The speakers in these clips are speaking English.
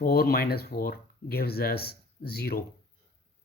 4 minus 4 gives us 0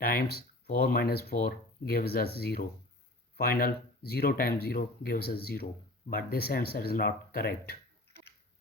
times 4 minus 4 gives us 0. Final 0 times 0 gives us 0. But this answer is not correct.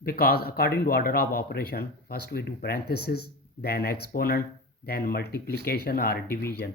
Because according to order of operation, first we do parenthesis, then exponent, then multiplication or division,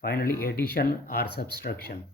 finally addition or subtraction.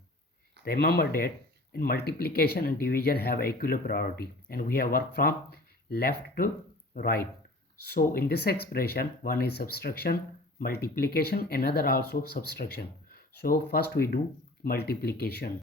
Remember that in multiplication and division have equal priority and we have worked from left to right. So in this expression, one is subtraction, multiplication, another also subtraction. So first we do multiplication.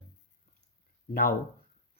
Now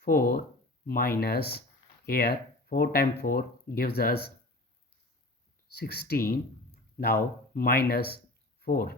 4 minus, here 4 times 4 gives us 16. Now minus 4,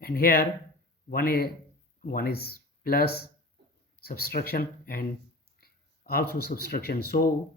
and here one is plus subtraction and also subtraction. So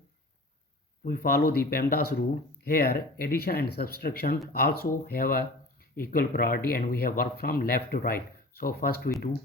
we follow the PEMDAS rule. Here addition and subtraction also have a equal priority and we have worked from left to right. So first we do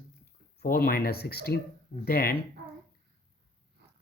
4 minus 16, then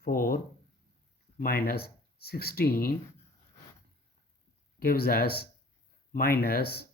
4 minus 16 gives us minus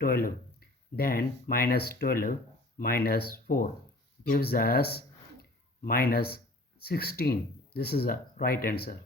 12, then minus 12 minus 4 gives us minus 16. This is the right answer.